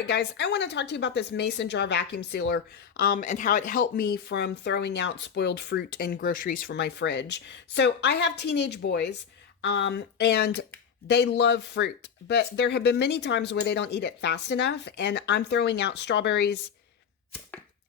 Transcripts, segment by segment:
right, guys, I want to talk to you about this mason jar vacuum sealer and how it helped me from throwing out spoiled fruit and groceries from my fridge. So I have teenage boys and they love fruit, but there have been many times where they don't eat it fast enough, and I'm throwing out strawberries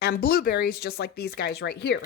and blueberries just like these guys right here.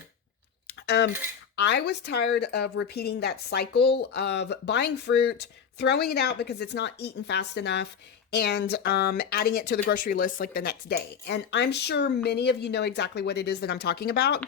I was tired of repeating that cycle of buying fruit, throwing it out because it's not eaten fast enough, and adding it to the grocery list like the next day. And I'm sure many of you know exactly what it is that I'm talking about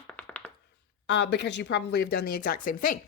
because you probably have done the exact same thing.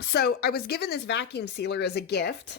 So I was given this vacuum sealer as a gift,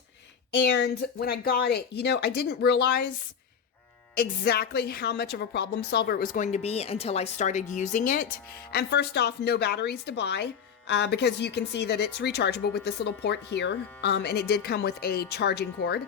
and when I got it, I didn't realize exactly how much of a problem solver it was going to be until I started using it. And first off, no batteries to buy because you can see that it's rechargeable with this little port here, and it did come with a charging cord.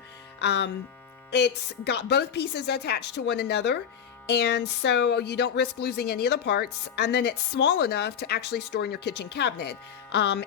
It's got both pieces attached to one another, and so you don't risk losing any of the parts. And then it's small enough to actually store in your kitchen cabinet.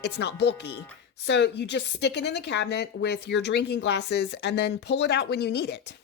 It's not bulky. So you just stick it in the cabinet with your drinking glasses and then pull it out when you need it.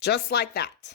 Just like that.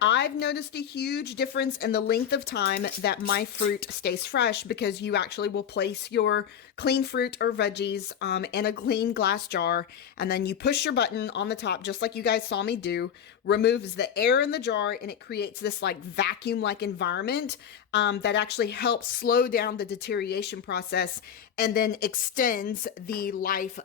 I've noticed a huge difference in the length of time that my fruit stays fresh because you actually will place your clean fruit or veggies in a clean glass jar, and then you push your button on the top, just like you guys saw me do, removes the air in the jar, and it creates this like vacuum-like environment that actually helps slow down the deterioration process and then extends the life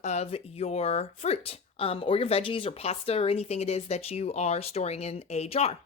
of your fruit or your veggies or pasta or anything it is that you are storing in a jar.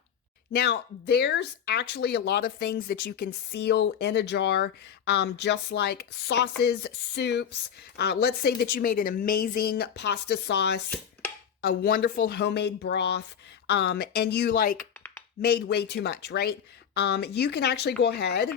Now, there's actually a lot of things that you can seal in a jar, just like sauces, soups. Let's say that you made an amazing pasta sauce, a wonderful homemade broth, and you made way too much, right? You can actually go ahead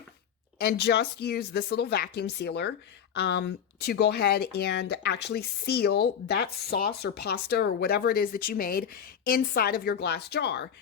and just use this little vacuum sealer to go ahead and actually seal that sauce or pasta or whatever it is that you made inside of your glass jar.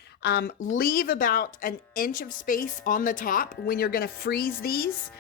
Leave about an inch of space on the top when you're going to freeze these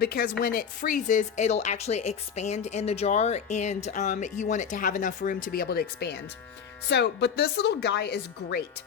because when it freezes, it'll actually expand in the jar, and you want it to have enough room to be able to expand. So, but this little guy is great.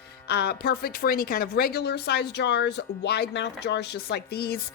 Perfect for any kind of regular size jars, wide mouth jars just like these.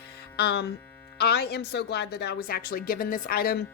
I am so glad that I was actually given this item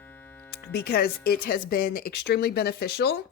because it has been extremely beneficial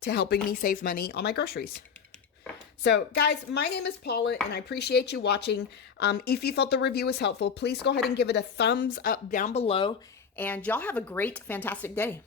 to helping me save money on my groceries. So guys, my name is Paula and I appreciate you watching. If you thought the review was helpful, please go ahead and give it a thumbs up down below, and y'all have a great, fantastic day.